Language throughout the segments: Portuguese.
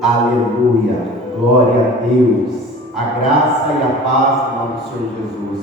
Aleluia, glória a Deus, a graça e a paz em nome do Senhor Jesus,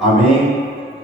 amém.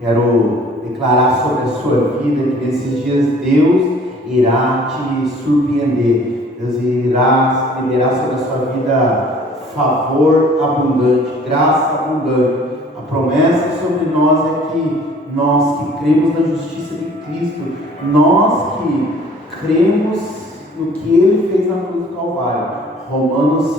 Quero declarar sobre a sua vida que nesses dias Deus irá te surpreender, Deus irá liberar sobre a sua vida favor abundante, graça abundante. A promessa sobre nós é que nós que cremos na justiça de Cristo, nós que cremos no que Ele fez na cruz do Calvário, Romanos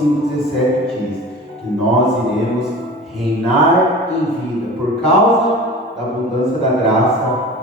5,17 diz que nós iremos reinar em vida por causa da abundância da graça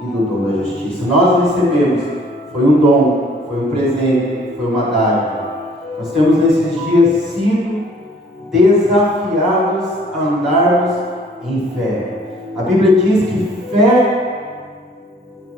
e do dom da justiça. Nós recebemos, foi um dom, foi um presente, foi uma dádiva. Nós temos nesses dias sido desafiados a andarmos em fé. A Bíblia diz que fé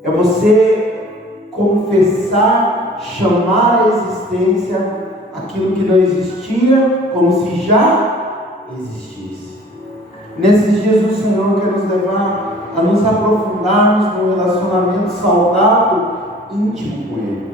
é você confessar, chamar à existência aquilo que não existia, como se já existisse. Nesses dias o Senhor quer nos levar a nos aprofundarmos num relacionamento saudável, íntimo com Ele.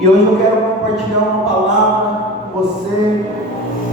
E hoje eu quero compartilhar uma palavra com você,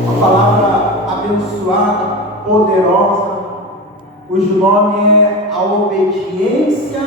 uma palavra abençoada, poderosa, cujo nome é a obediência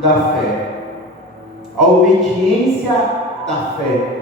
da fé. A obediência da fé.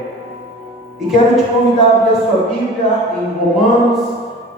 E quero te convidar a abrir a sua Bíblia em Romanos,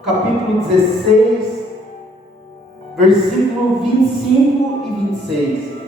capítulo 16, versículo 25 e 26.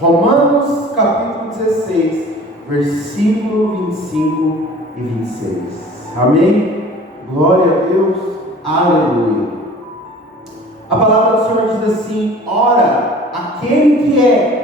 Romanos, capítulo 16, versículo 25 e 26. Amém? Glória a Deus. Aleluia. A palavra do Senhor diz assim: ora, aquele que é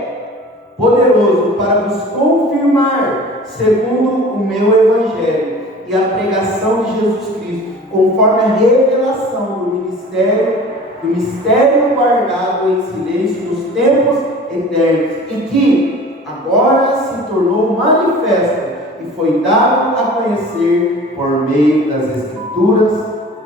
poderoso para vos confirmar segundo o meu evangelho e a pregação de Jesus Cristo, conforme a revelação do mistério guardado em silêncio nos tempos eternos, e que agora se tornou manifesto e foi dado a conhecer por meio das escrituras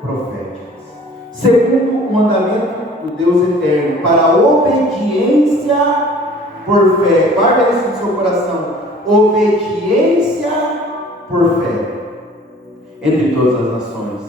proféticas, segundo o mandamento do Deus eterno, para a obediência por fé. Guarda isso no seu coração. Obediência por fé entre todas as nações.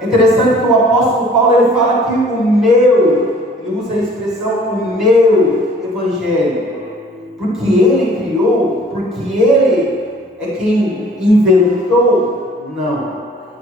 É interessante que o apóstolo Paulo ele fala que ele usa a expressão o meu evangelho, porque ele criou, porque ele é quem inventou? Não,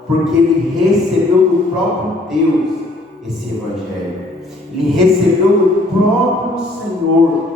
porque ele recebeu do próprio Deus esse evangelho. Ele recebeu do próprio Senhor.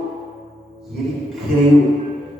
E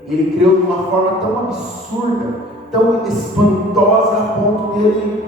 ele creu de uma forma tão absurda, tão espantosa, a ponto dele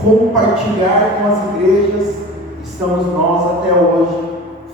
compartilhar com as igrejas. Estamos nós até hoje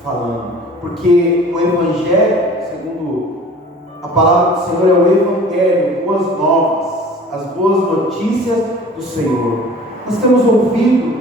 falando, porque o evangelho, segundo a palavra do Senhor, é o evangelho, boas novas, as boas notícias do Senhor. Nós temos ouvido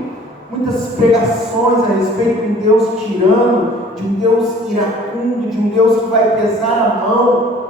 muitas pregações a respeito de um Deus tirano, de um Deus iracundo, de um Deus que vai pesar a mão.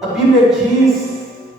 A Bíblia diz,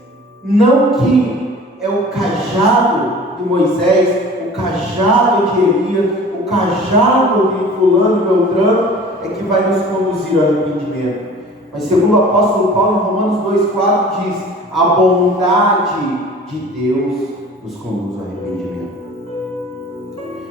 não que é o cajado de Moisés, o cajado de Elias, o cajado de fulano e beltrano é que vai nos conduzir ao arrependimento. Mas segundo o apóstolo Paulo, em Romanos 2,4 diz, a bondade de Deus nos conduz ao arrependimento.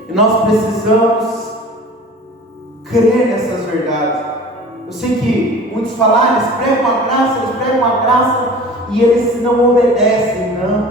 E nós precisamos crer nessas verdades. Eu sei que muitos falam, eles pregam a graça e eles não obedecem. Não.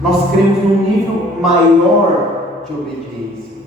Nós cremos num nível maior de obediência.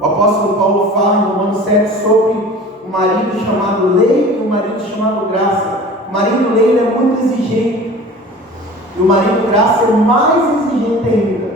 O apóstolo Paulo fala em Romanos 7 sobre um marido chamado lei e um marido chamado graça. O marido lei é muito exigente e o marido graça é mais exigente ainda.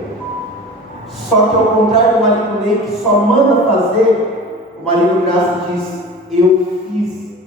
Só que ao contrário do marido lei, que só manda fazer, o marido graça diz, eu fiz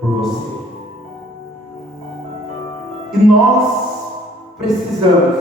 por você. E nós precisamos,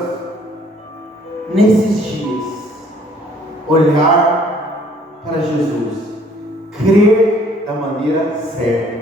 nesses dias, olhar para Jesus, crer da maneira certa.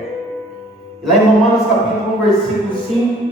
E lá em Romanos capítulo 1, versículo 5,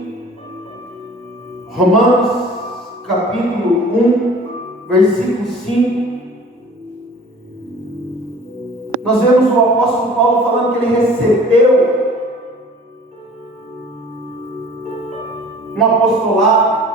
Romanos capítulo 1, versículo 5, nós vemos o apóstolo Paulo falando que ele recebeu um apostolado.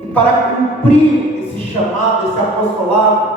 E para cumprir esse chamado, esse apostolado,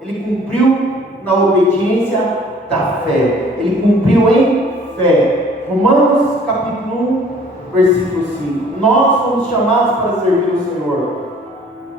ele cumpriu na obediência da fé. Ele cumpriu em fé. Romanos capítulo 1, versículo 5. Nós fomos chamados para servir o Senhor,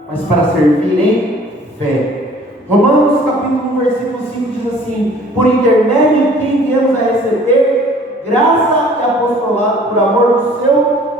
mas para servir em fé. Romanos capítulo 1, versículo 5 diz assim: por intermédio de quem viemos a receber graça e apostolado por amor do seu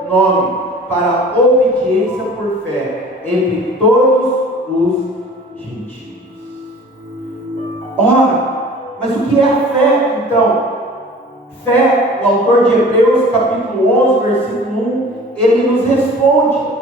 nome, para a obediência por fé entre todos os gentios. Ora, mas o que é a fé então? Fé, o autor de Hebreus capítulo 11, versículo 1, ele nos responde.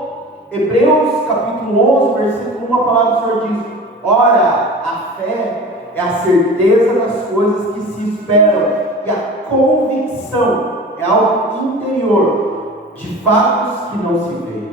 Hebreus capítulo 11, versículo 1, a palavra do Senhor diz: ora, a fé é a certeza das coisas que se esperam, e a convicção é algo interior de fatos que não se veem.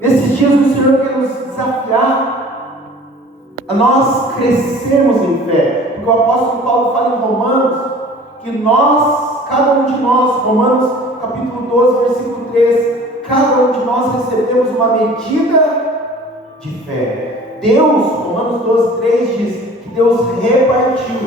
Nesses dias o Senhor quer nos desafiar a nós crescermos em fé, porque o apóstolo Paulo fala em Romanos que nós, cada um de nós, Romanos capítulo 12, versículo 3, cada um de nós recebemos uma medida de fé. Deus, Romanos 12, 3 diz que Deus repartiu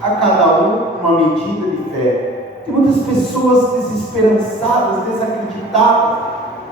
a cada um uma medida de fé. Tem muitas pessoas desesperançadas, desacreditadas,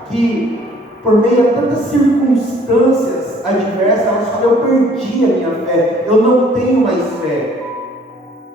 que por meio a tantas circunstâncias adversas, elas falam: eu perdi a minha fé, eu não tenho mais fé.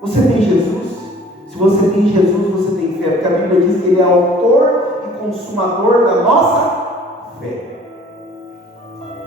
Você tem Jesus? Se você tem Jesus, você tem fé, porque a Bíblia diz que Ele é autor e consumador da nossa fé.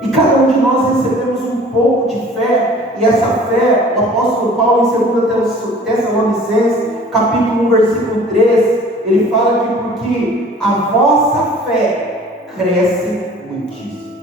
E cada um de nós recebemos um pouco de fé, e essa fé, o apóstolo Paulo em 2 Tessalonicenses, capítulo 1, versículo 3, ele fala que porque a vossa fé cresce muitíssimo.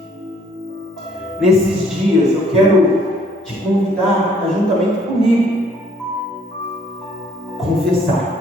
Nesses dias eu quero te convidar a, juntamente comigo, confessar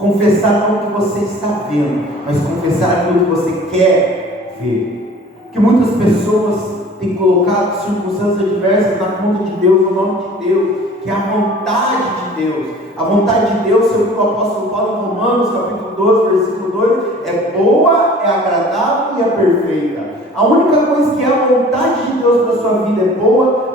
não o que você está vendo, mas confessar aquilo que você quer ver. Que muitas pessoas têm colocado circunstâncias adversas na conta de Deus, no nome de Deus, que é a vontade de Deus. A vontade de Deus, segundo o apóstolo Paulo em Romanos capítulo 12, versículo 2, é boa, é agradável e é perfeita. A única coisa que é a vontade de Deus para a sua vida é boa,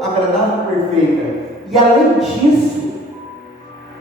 agradável e perfeita. E além disso,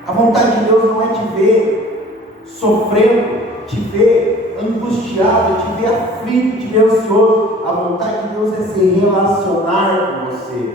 a vontade de Deus não é te ver sofrendo, te ver angustiado, te ver aflito, te ver ansioso. A vontade de Deus é se relacionar com você,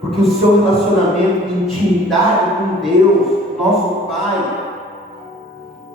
porque o seu relacionamento de intimidade com Deus, nosso Pai,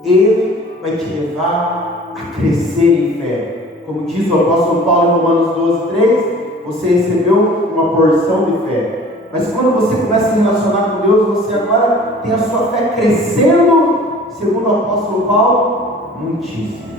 Ele vai te levar a crescer em fé. Como diz o apóstolo Paulo em Romanos 12, 3, você recebeu uma porção de fé. Mas quando você começa a se relacionar com Deus, você agora tem a sua fé crescendo, segundo o apóstolo Paulo, muitíssimo.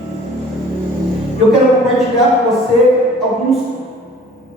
Eu quero compartilhar com você alguns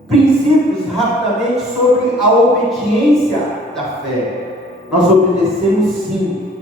princípios rapidamente sobre a obediência da fé. Nós obedecemos sim,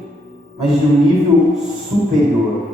mas de um nível superior.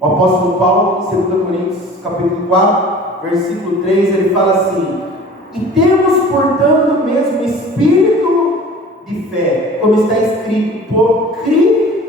O apóstolo Paulo, em 2 Coríntios capítulo 4, versículo 3, ele fala assim: e temos, portanto, o mesmo espírito de fé, como está escrito: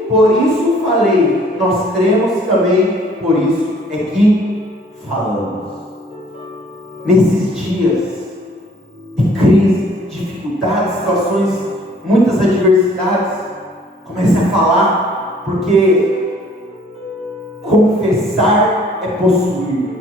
por isso falei, nós cremos também, por isso é que falamos. Nesses dias de crise, dificuldades, situações, muitas adversidades, comece a falar, porque confessar é possuir.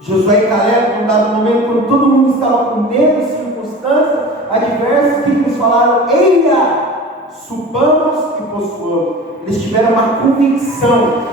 Josué e Caleb, num dado momento, quando todo mundo estava com medo, circunstâncias adversas, que eles falaram: eia, subamos e possuamos. Eles tiveram uma convicção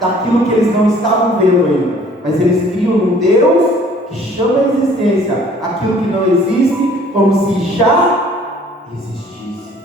daquilo que eles não estavam vendo ainda, mas eles criam num Deus que chama a existência aquilo que não existe, como se já existisse.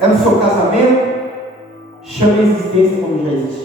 É no seu casamento, chame a existência como já existisse.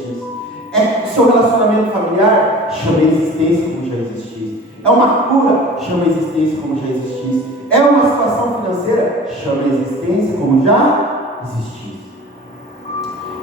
É o seu relacionamento familiar, chame a existência como já existisse. É uma cura, chame a existência como já existisse. É uma situação financeira, chame a existência como já existisse.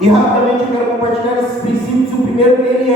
E rapidamente eu quero compartilhar esses princípios. O primeiro deles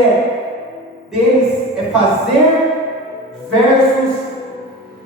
é fazer versus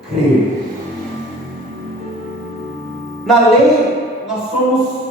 crer. Na lei, nós somos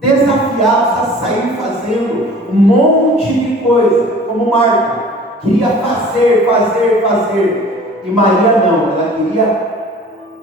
desafiados desafiados a sair fazendo um monte de coisa, como Marta, queria fazer. E Maria não, ela queria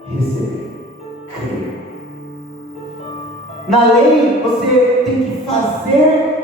receber, crer. Na lei, você tem que fazer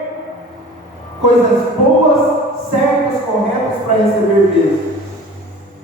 coisas boas, certas, corretas para receber bênçãos.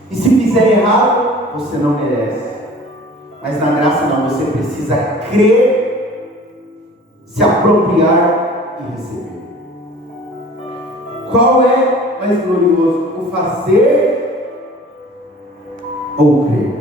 E se fizer errado, você não merece. Mas na graça não, você precisa crer, se apropriar e receber. Qual é mais glorioso? O fazer ou crer?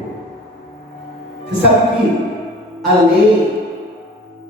Você sabe que a lei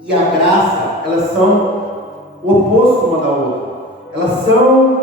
e a graça, elas são o oposto uma da outra. Elas são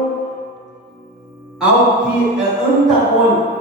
algo que é antagônico,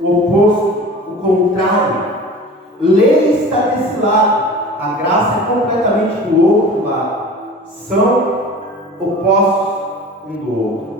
o oposto, o contrário. Lei está desse lado, a graça é completamente do outro lado. São opostos um do outro.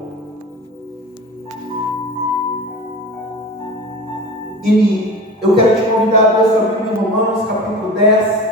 E eu quero te convidar a ler sua Bíblia em Romanos capítulo 10,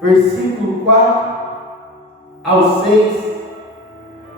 versículo 4 ao 6,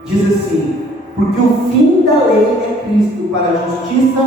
diz assim: porque o fim da lei é Cristo para a justiça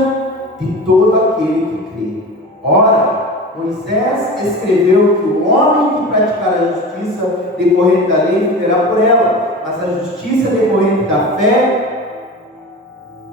de todo aquele que crê. Ora, Moisés escreveu que o homem que praticar a justiça decorrente da lei viverá por ela, mas a justiça decorrente da fé,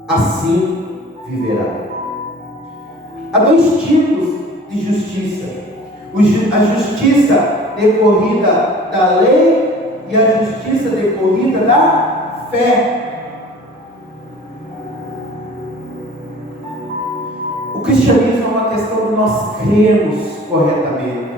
assim viverá. Há dois tipos de justiça: a justiça decorrida da lei e a justiça decorrida da fé. O cristianismo é uma questão de nós crermos corretamente.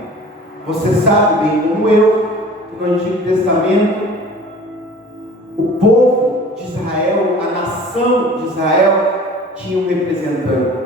Você sabe bem como eu, que no Antigo Testamento, o povo de Israel, a nação de Israel, tinha um representante.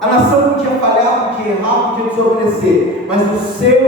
A nação podia falhar, podia errar, podia desobedecer, mas o seu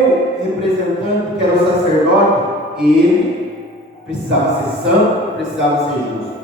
representante, que era o sacerdote, ele precisava ser santo, precisava ser justo.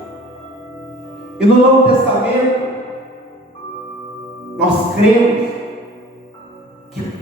E no Novo Testamento, nós cremos que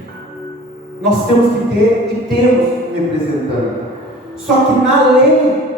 nós temos que ter e temos um representante. Só que na lei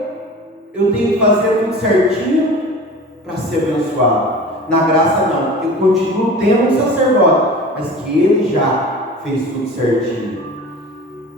eu tenho que fazer tudo certinho para ser abençoado. Na graça não, eu continuo tendo um sacerdote, mas que ele já fez tudo certinho.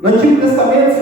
No Antigo Testamento,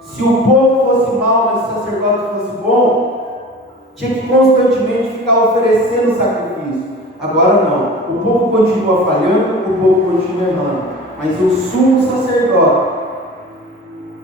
se o povo fosse mau, mas o sacerdote fosse bom, tinha que constantemente ficar oferecendo sacrifício. Agora não, o povo continua falhando, o povo continua errando, mas o sumo sacerdote,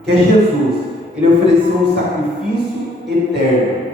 que é Jesus, ele ofereceu um sacrifício eterno.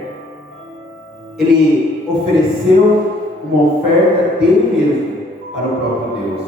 Ele ofereceu uma oferta dele mesmo para o próprio Deus.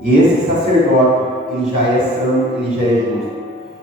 E esse sacerdote, ele já é santo, ele já é justo.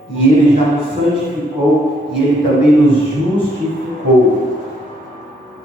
E ele já nos santificou e ele também nos justificou.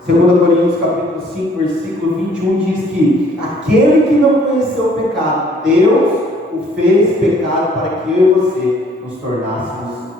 2 Coríntios capítulo 5, versículo 21 diz que aquele que não conheceu o pecado, Deus o fez pecado para que eu e você nos tornássemos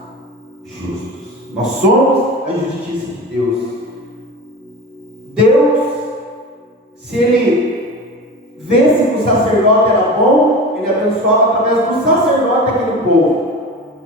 justos. Nós somos a justiça de Deus. Deus, se ele visse que o sacerdote era bom, ele abençoava através do sacerdote aquele povo.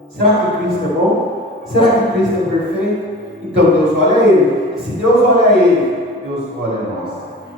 Será que Cristo é bom? Será que Cristo é perfeito? Então Deus olha a ele. E se Deus olha a ele, Deus olha a nós.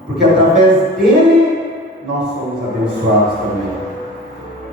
Porque através dele, nós somos abençoados também.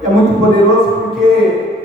E é muito poderoso porque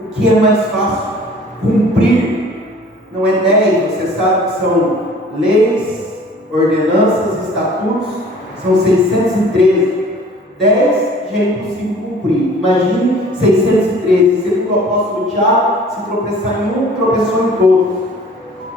o que é mais fácil? Cumprir. Não é 10, você sabe que são leis, ordenanças, estatutos, são 613. 10 já é impossível cumprir. Imagine 613. Segundo o apóstolo Tiago, se tropeçar em um, tropeçou em todos.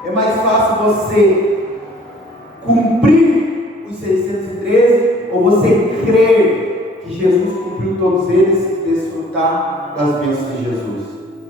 É mais fácil você cumprir os 613 ou você crer que Jesus cumpriu todos eles e desfrutar das bênçãos de Jesus,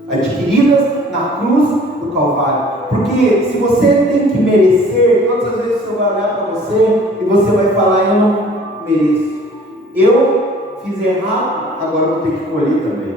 adquiridas na cruz do Calvário. Porque se você tem que merecer, todas as vezes você vai olhar para você e você vai falar: eu não mereço, eu fiz errado, agora eu vou ter que colher também.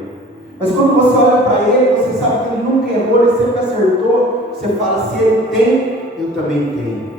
Mas quando você olha para ele, você sabe que ele nunca errou, ele sempre acertou. Você fala: se ele tem, eu também tenho.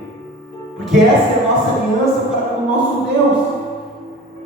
Porque essa é a nossa aliança para com o nosso Deus.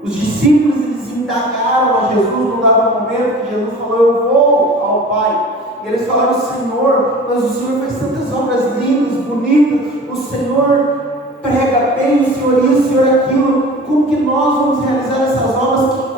Os discípulos, eles indagaram a Jesus num dado momento que Jesus falou: eu vou ao Pai. E eles falaram: Senhor, mas o Senhor faz tantas obras lindas, bonitas, o Senhor prega bem, o Senhor isso, o Senhor aquilo, como que nós vamos realizar essas obras?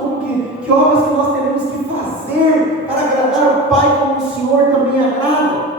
Que obras que nós teremos que fazer para agradar o Pai como o Senhor também agrada?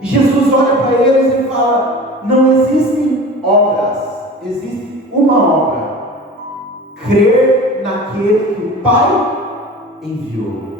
E Jesus olha para eles e fala: não existem obras, existe uma obra: crer naquele que o Pai enviou.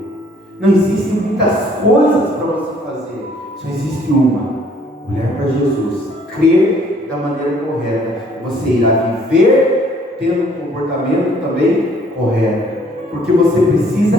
Não existem muitas coisas para você fazer, só existe uma: olhar para Jesus, crer da maneira correta. Você irá viver tendo um comportamento também correto, porque você precisa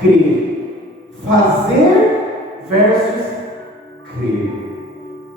crer. Fazer versus crer.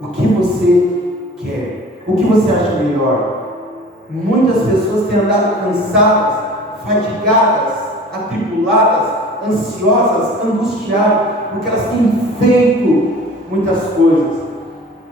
O que você quer? O que você acha melhor? Muitas pessoas têm andado cansadas, fadigadas, atribuladas, ansiosas, angustiadas, porque elas têm feito muitas coisas,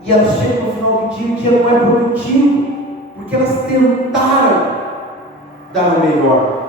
e elas chegam no final do dia, o dia não é produtivo, porque elas tentaram dar o melhor,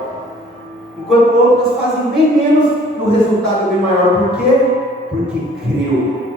enquanto outras fazem bem menos e o resultado é bem maior. Por quê? Porque creu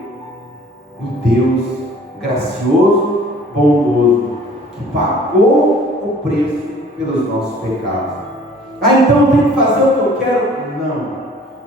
no Deus gracioso, bondoso, que pagou o preço pelos nossos pecados. Então eu tenho que fazer o que eu quero? Não.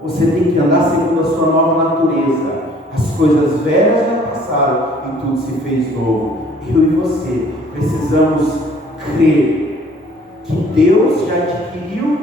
Você tem que andar segundo a sua nova natureza. As coisas velhas já passaram e tudo se fez novo. Eu e você precisamos crer que Deus já adquiriu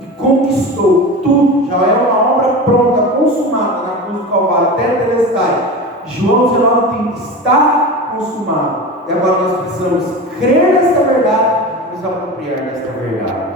e conquistou tudo. Já é uma obra pronta, consumada na cruz do Calvário, até Telestai. João 19:30, está consumado. E agora nós precisamos crer nessa verdade, nos apropriar desta verdade.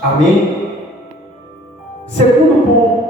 Amém? Segundo ponto,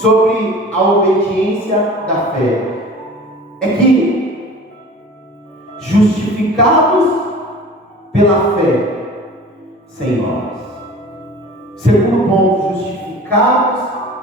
sobre a obediência da fé, é que justificados pela fé sem obras. Segundo ponto, justificados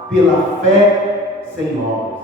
pela fé sem obras.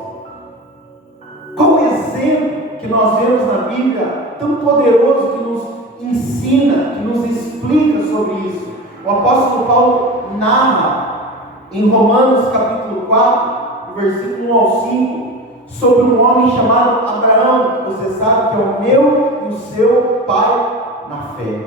Qual o exemplo que nós vemos na Bíblia tão poderoso que nos ensina, que nos explica sobre isso? O apóstolo Paulo narra em Romanos capítulo 4, versículo 1 ao 5, sobre um homem chamado Abraão, que você sabe que é o meu e o seu pai na fé.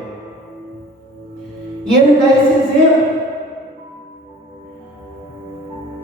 E ele dá esse exemplo.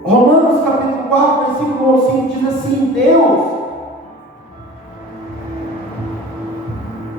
Romanos capítulo 4, versículo 1 ao 5 diz assim: Deus,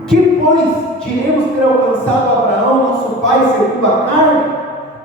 que pois diremos ter alcançado Abraão, nosso pai, segundo a carne?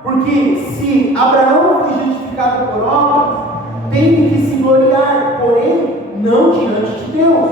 Porque se Abraão foi justificado por obras, tem que se gloriar, porém não diante de Deus.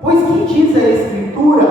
Pois que diz a Escritura: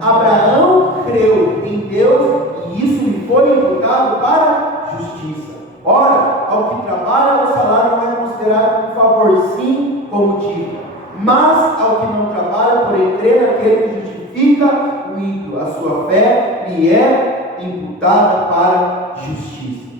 Abraão creu em Deus e isso lhe foi imputado para justiça. Ora, ao que trabalha, o salário não é considerado como favor, sim como dívida. Mas ao que não trabalha, porém crê naquele que justifica o ímpio, a sua fé lhe é imputada para justiça.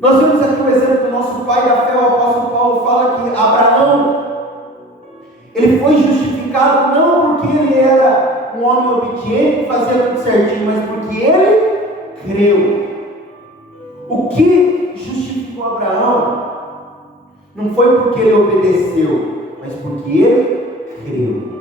Nós vemos aqui o exemplo do nosso pai da fé. O apóstolo Paulo fala que Abraão, ele foi justificado não porque ele era um homem obediente, fazia tudo certinho, mas porque ele creu. O que justificou Abraão não foi porque ele obedeceu, mas porque ele creu.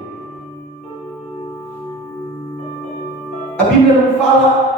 A Bíblia não fala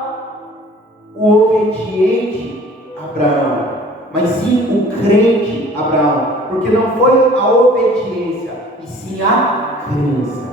o obediente Abraão, mas sim o crente Abraão, porque não foi a obediência, e sim a crença.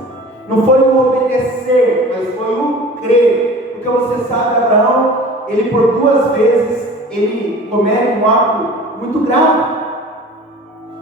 Não foi o obedecer, mas foi o crer. Porque você sabe, Abraão, ele por 2 vezes ele comete um ato muito grave.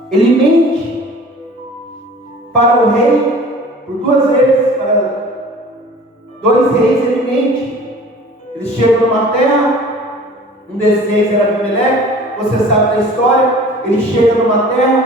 Ele mente para o rei por 2 vezes, para 2 reis ele mente. Eles chegam numa terra, um desses reis era Abimeleque, você sabe da história. Ele chega numa terra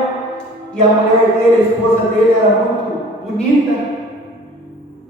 e a mulher dele, a esposa dele, era muito bonita,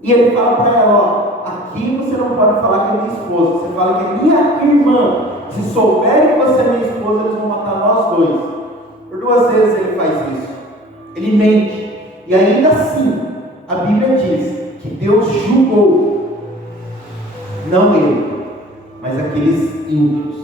e ele fala para ela: ó, aqui você não pode falar que é minha esposa, você fala que é minha irmã. Se souberem que você é minha esposa, eles vão matar nós 2. Por 2 vezes ele faz isso. Ele mente. E ainda assim, a Bíblia diz que Deus julgou Não ele, mas aqueles ímpios,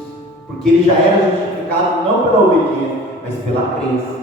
porque ele já era justificado não pela obediência, mas pela crença.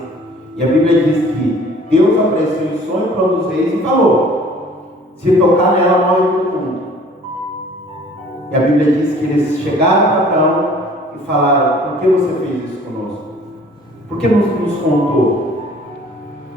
E a Bíblia diz que Deus apareceu em sonho para um dos reis e falou: se tocar nela, morre todo mundo. E a Bíblia diz que eles chegaram para Abraão e falaram: por que você fez isso conosco? Por que nos contou?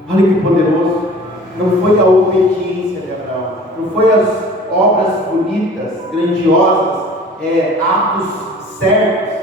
Olha que poderoso. Não foi a obediência de Abraão, não foi as obras bonitas, grandiosas, atos certos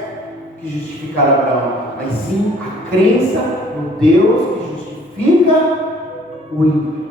que justificaram Abraão, mas sim a crença no Deus que justifica o ímpio.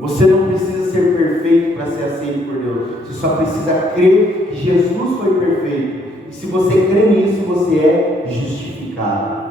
Você não precisa ser perfeito para ser aceito por Deus. Você só precisa crer que Jesus foi perfeito. E se você crê nisso, você é justificado.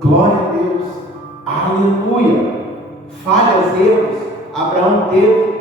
Glória a Deus. Aleluia. Falhas, erros, Abraão teve,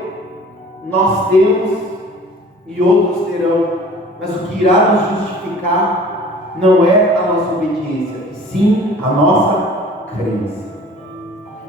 nós temos e outros terão. Mas o que irá nos justificar não é a nossa obediência, e sim a nossa crença.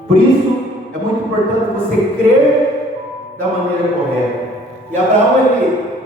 Por isso, é muito importante você crer da maneira correta. E Abraão, ele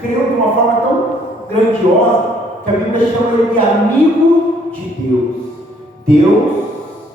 creu de uma forma tão grandiosa que a Bíblia chama ele de amigo de Deus. Deus,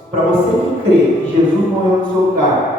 para você que crê que Jesus morreu no seu lugar,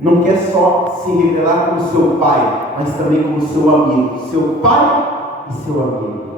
não quer só se revelar como seu pai, mas também como seu amigo. Seu pai e seu amigo.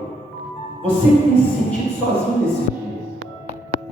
Você que tem se sentido sozinho nesses dias,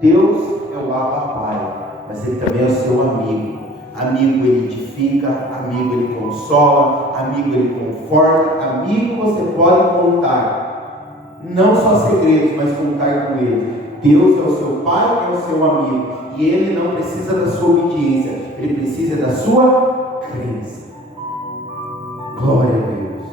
Deus é o Abba Pai, mas Ele também é o seu amigo. Amigo Ele edifica, amigo Ele consola, amigo Ele conforta, amigo você pode contar. Não só segredos, mas contar com Ele. Deus é o seu Pai, é o seu amigo. E Ele não precisa da sua obediência, Ele precisa da sua crença. Glória a Deus.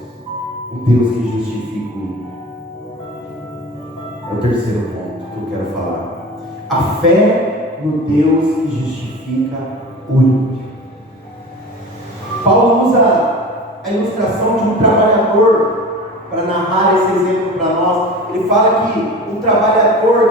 Um Deus que justifica o ímpio. É o terceiro ponto que eu quero falar. A fé no Deus que justifica o ímpio. Paulo usa a ilustração de um trabalhador para narrar esse exemplo para nós. Ele fala que um trabalhador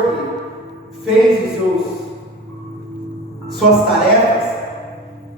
que fez suas tarefas,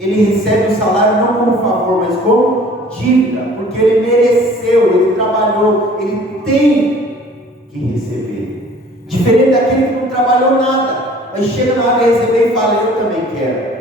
ele recebe o salário não como favor, mas como dívida, porque ele mereceu, ele trabalhou, ele tem que receber. Diferente daquele que não trabalhou nada, mas chega na hora de receber e fala: eu também quero.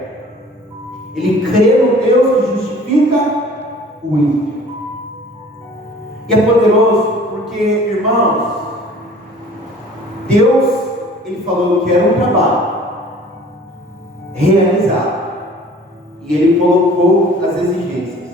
Ele crê no Deus que justifica o ímpio. E é poderoso porque, irmãos, Deus, Ele falou: eu quero um trabalho realizado. E Ele colocou as exigências.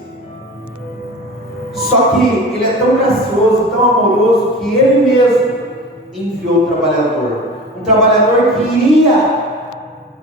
Só que Ele é tão gracioso, tão amoroso, que Ele mesmo enviou o trabalhador. Um trabalhador que iria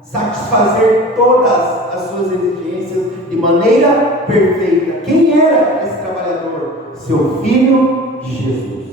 satisfazer todas as suas exigências de maneira perfeita. Quem era esse trabalhador? Seu Filho Jesus.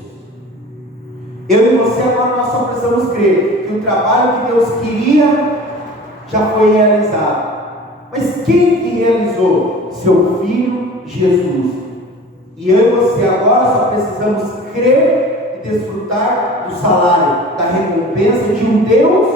Eu e você agora nós só precisamos crer que o trabalho que Deus queria já foi realizado. Mas quem que realizou? Seu Filho Jesus. E eu e você agora só precisamos crer e desfrutar do salário, da recompensa de um Deus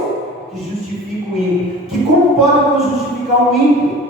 que justifica o ímpio. Que como pode Deus justificar um ímpio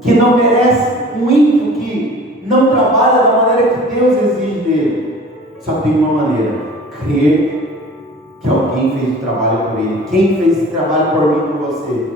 que não merece, um ímpio que não trabalha da maneira que Deus exige dele? Só tem uma maneira: crer que alguém fez o trabalho por ele. Quem fez esse trabalho por mim e por você?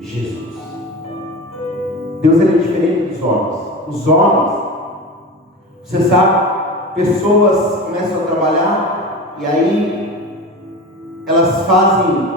Jesus. Deus é diferente dos homens. Os homens, você sabe, pessoas começam a trabalhar e aí elas fazem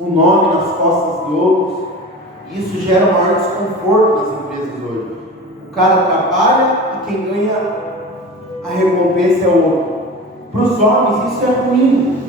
um nome nas costas de outros, e isso gera um maior desconforto nas empresas hoje. O cara trabalha e quem ganha a recompensa é o outro. Para os homens isso é ruim,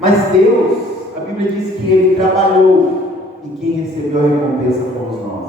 mas Deus, a Bíblia diz que Ele trabalhou e quem recebeu a recompensa fomos nós.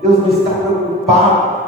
Deus não está preocupado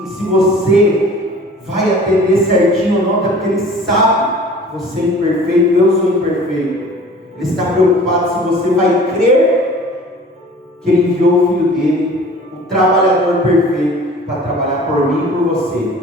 em se você vai atender certinho ou não, até porque Ele sabe que você é imperfeito, eu sou imperfeito. Ele está preocupado se você vai crer que Ele enviou o Filho dele, o trabalhador perfeito, para trabalhar por mim e por você.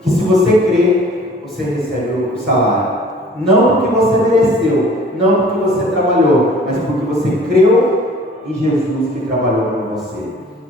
Que se você crer, você recebe o salário. Não porque você mereceu, não porque você trabalhou, mas porque você creu em Jesus que trabalhou por você.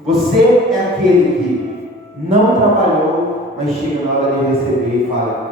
Você é aquele que não trabalhou, mas chega na hora de receber e fala: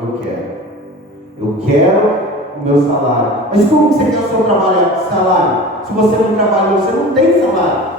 eu quero o meu salário. Mas como que você quer o seu salário? Se você não trabalhou, você não tem salário.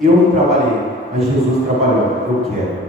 Eu não trabalhei, mas Jesus trabalhou. Eu quero.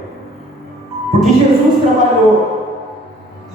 Porque Jesus trabalhou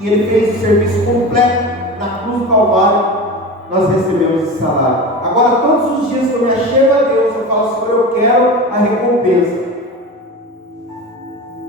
e Ele fez o serviço completo na cruz do Calvário. Nós recebemos esse salário. Agora, todos os dias que eu me achego a Deus, eu falo: Senhor, eu quero a recompensa.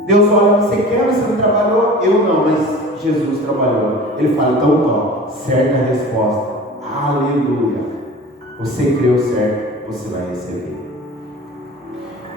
Deus olha: você quer, mas você não trabalhou? Eu não, mas Jesus trabalhou. Ele fala: então, certa a resposta. Aleluia. Você creu certo, você vai receber.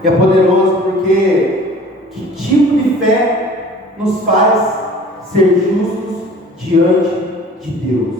E é poderoso porque que tipo de fé nos faz ser justos diante de Deus?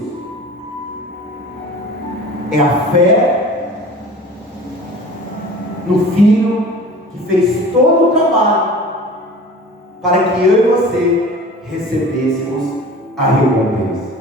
É a fé no Filho que fez todo o trabalho para que eu e você recebêssemos a recompensa.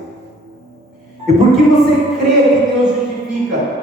E porque você crê que Deus justifica,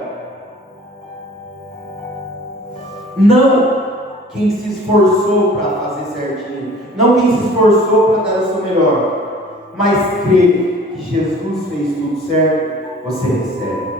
não quem se esforçou para fazer certinho, não quem se esforçou para dar o seu melhor, mas crê que Jesus fez tudo certo, você recebe.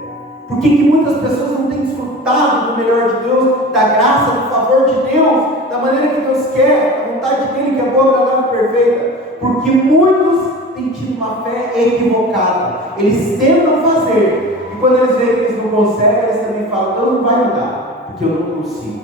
Por que muitas pessoas não têm desfrutado do melhor de Deus, da graça, do favor de Deus, da maneira que Deus quer, a vontade dele que é boa, agradável e perfeita? Porque muitos têm tido uma fé equivocada. Eles tentam fazer, e quando eles veem que eles não conseguem, eles também falam: Deus não vai me dar, porque eu não consigo.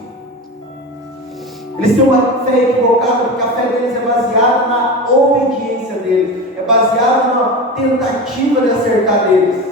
Eles têm uma fé equivocada, porque a fé deles é baseada na obediência deles, é baseada na tentativa de acertar deles,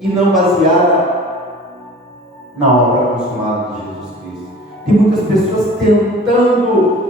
e não baseada na obra consumada de Jesus Cristo. Tem muitas pessoas tentando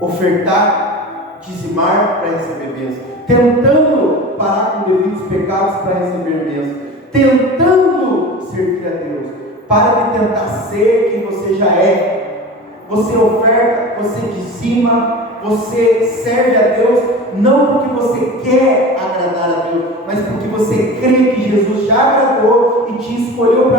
ofertar, dizimar para receber bênção, tentando parar com devidos pecados para receber bênção, tentando servir a Deus. Para de tentar ser quem você já é. Você oferta, você dizima, você serve a Deus, não porque você quer agradar a Deus, mas porque você crê que Jesus já agradou e te escolheu para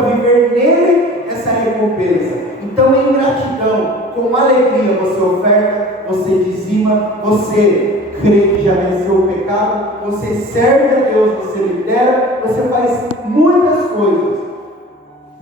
viver nele essa recompensa. Então, em gratidão, com alegria, você oferta, você dizima, você crê que já venceu o pecado, você serve a Deus, você lidera, você faz muitas coisas.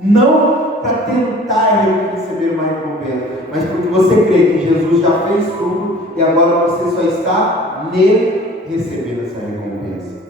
Não para tentar receber uma recompensa, mas porque você crê que Jesus já fez tudo e agora você só está nele recebendo essa recompensa.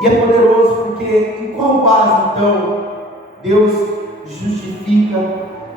E é poderoso porque em qual base então Deus justifica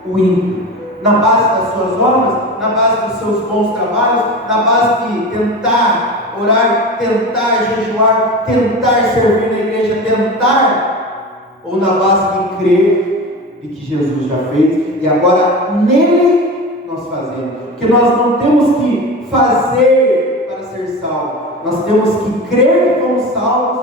o ímpio? Na base das suas obras? Na base dos seus bons trabalhos? Na base de tentar orar, tentar jejuar, tentar servir na igreja, tentar? Ou na base de crer de que Jesus já fez e agora nele nós fazemos? Porque nós não temos que fazer para ser salvos, nós temos que crer que fomos salvos,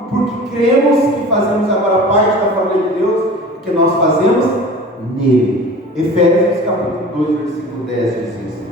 e porque cremos que fazemos agora parte da família de Deus, que nós fazemos nele. Efésios capítulo 2, versículo 10 diz isso.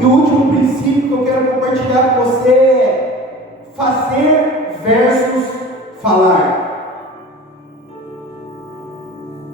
E o último princípio que eu quero compartilhar com você é fazer versus falar.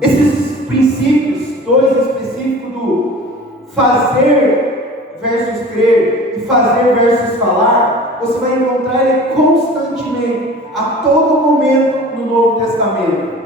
Esses princípios, dois específicos do fazer versus crer e fazer versus falar, você vai encontrar ele constantemente, a todo momento no Novo Testamento.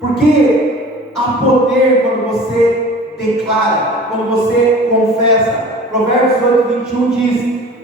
Porque há poder quando você declara, quando você confessa. Provérbios 8:21 diz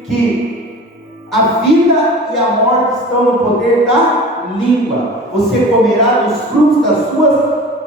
que a vida e a morte estão no poder da língua. Você comerá dos frutos das suas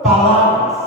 palavras.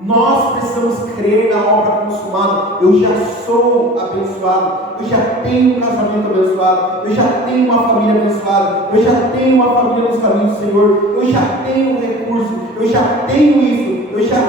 Nós precisamos crer na obra consumada. Eu já sou abençoado, eu já tenho um casamento abençoado, eu já tenho uma família abençoada, eu já tenho uma família nos caminhos do Senhor, eu já tenho recurso, eu já tenho isso, eu já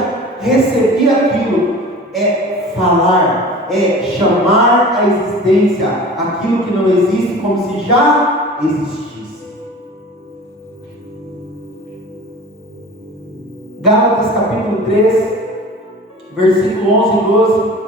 recebi aquilo. É falar, é chamar à existência aquilo que não existe como se já existisse. Gálatas capítulo 3, versículo 11 e 12.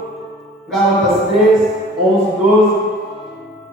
Gálatas 3, 11 e 12.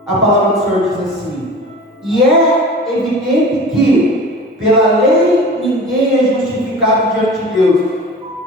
A palavra do Senhor diz assim: e é evidente que pela lei ninguém é justificado diante de Deus,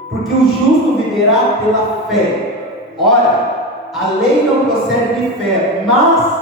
porque o justo viverá pela fé. Ora, a lei não procede de fé, mas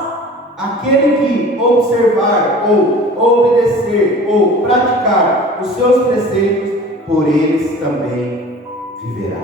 aquele que observar, ou obedecer, ou praticar os seus preceitos, por eles também viverá.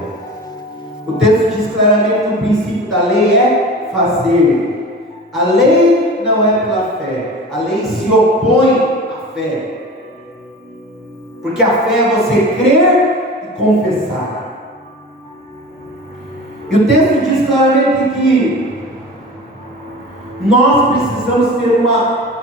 O texto diz claramente que o princípio da lei é fazer. A lei não é pela fé, a lei se opõe à fé. Porque a fé é você crer e confessar. E o texto diz claramente que nós precisamos ter uma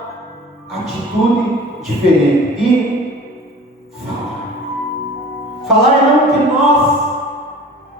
atitude diferente de falar. Falar é não o que nós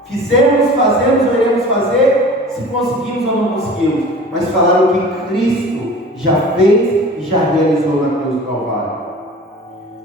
fizemos, fazemos ou iremos fazer, se conseguimos ou não conseguimos, mas falar o que Cristo já fez e já realizou na cruz do Calvário.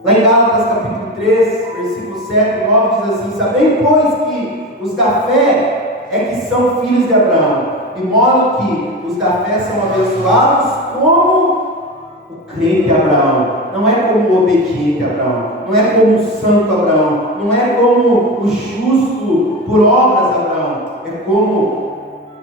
Lá em Gálatas capítulo 3, versículo 7 e 9 diz assim: sabei, pois, que os da fé é que são filhos de Abraão, de modo que os da fé são abençoados como o crente Abraão. Não é como o obediente Abraão, não é como o santo Abraão, não é como o justo por obras Abraão, é como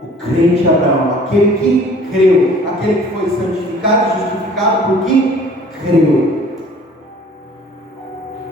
o crente Abraão, aquele que creu, aquele que foi santificado e justificado porque creu.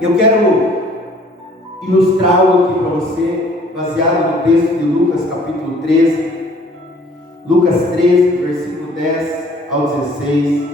Eu quero ilustrar algo aqui para você, baseado no texto de Lucas capítulo 13, Lucas 13, versículo 10 ao 16,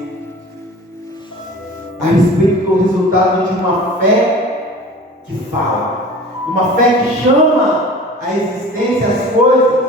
a respeito do resultado de uma fé que fala, uma fé que chama à existência as coisas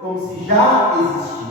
como se já existissem.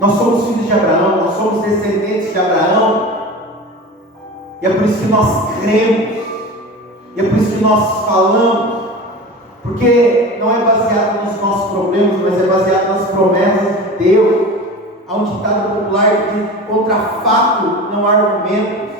Nós somos filhos de Abraão, nós somos descendentes de Abraão, e é por isso que nós cremos, e é por isso que nós falamos, porque não é baseado nos nossos problemas, mas é baseado nas promessas de Deus. Há um ditado popular que diz: contra fato não há argumentos.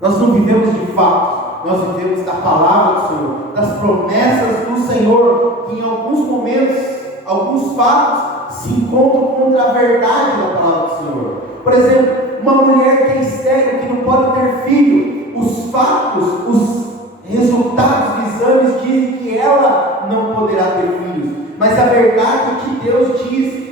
Nós não vivemos de fatos, nós vivemos da palavra do Senhor, das promessas do Senhor, que em alguns momentos, alguns fatos se encontram contra a verdade da palavra do Senhor. Por exemplo, uma mulher que é estéril, que não pode ter filho, os fatos, os resultados dos exames dizem que ela não poderá ter filhos, mas a verdade é que Deus diz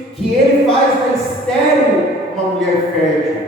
que Ele faz da estéril uma mulher fértil.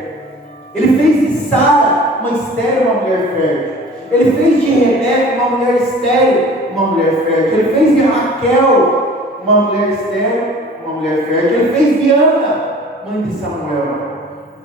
Ele fez de Sara uma estéril uma mulher fértil. Ele fez de Rebeca uma mulher estéril uma mulher fértil. Ele fez de Raquel uma mulher estéril uma mulher fértil. Ele fez de Ana, mãe de Samuel.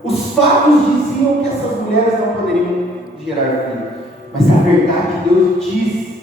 Os fatos diziam que essas mulheres não poderiam gerar filhos, mas a verdade, Deus diz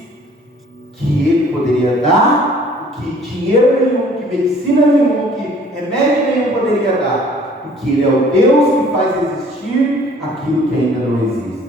que Ele poderia dar o que dinheiro nenhum, que medicina nenhum, que remédio nenhum poderia dar, porque Ele é o Deus que faz existir aquilo que ainda não existe.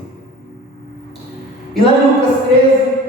E lá em Lucas 13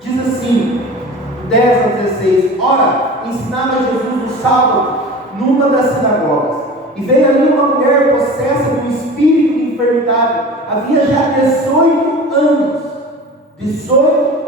diz assim, 10 ao 16: ora, ensinava Jesus no sábado numa das sinagogas, e veio ali uma mulher possessa de um espírito de enfermidade. Havia já 18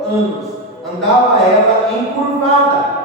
anos, andava ela encurvada,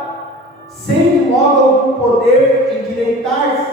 sem de modo algum poder endireitar-se.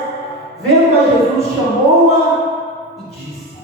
Vendo a Jesus, chamou-a e disse: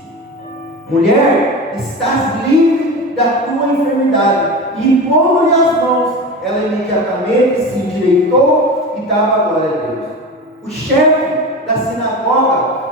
mulher, estás livre da tua enfermidade. E impondo-lhe as mãos, ela imediatamente se endireitou e dava glória a Deus. O chefe da sinagoga,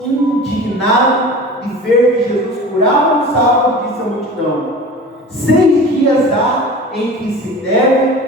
indignado de ver que Jesus curava no sábado, disse à multidão: 6 dias há em que se deve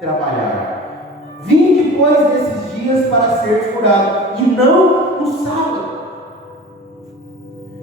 trabalhar. Vinde, pois, nesses dias para seres curados, e não no sábado.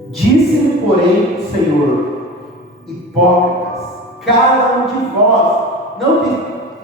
Disse-lhe, porém, o Senhor: hipócritas, cada um de vós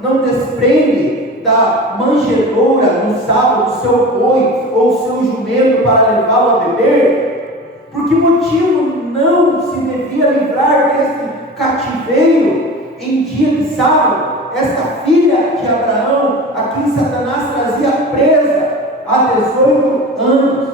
não desprende da manjedoura no sábado o seu boi ou o seu jumento para levá-lo a beber? Por que motivo não se devia livrar deste cativeiro em dia de sábado esta filha de Abraão, a quem Satanás trazia presa há 18 anos?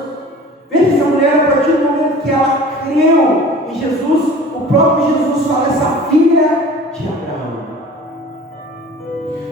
Veja, essa mulher, a partir do momento que ela creu em Jesus, o próprio Jesus fala: essa filha de Abraão.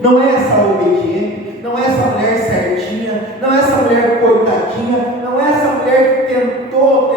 Não é essa obediente, não é essa mulher certinha, não é essa mulher coitadinha, não é essa mulher que tentou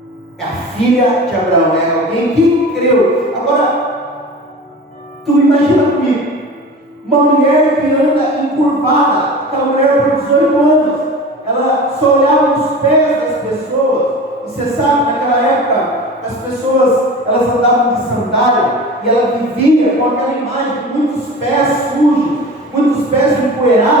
uma mulher que anda encurvada, aquela mulher por 18 anos, ela só olhava os pés das pessoas. E você sabe, naquela época, as pessoas, elas andavam de sandália, e ela vivia com aquela imagem de muitos pés sujos, muitos pés empoeirados.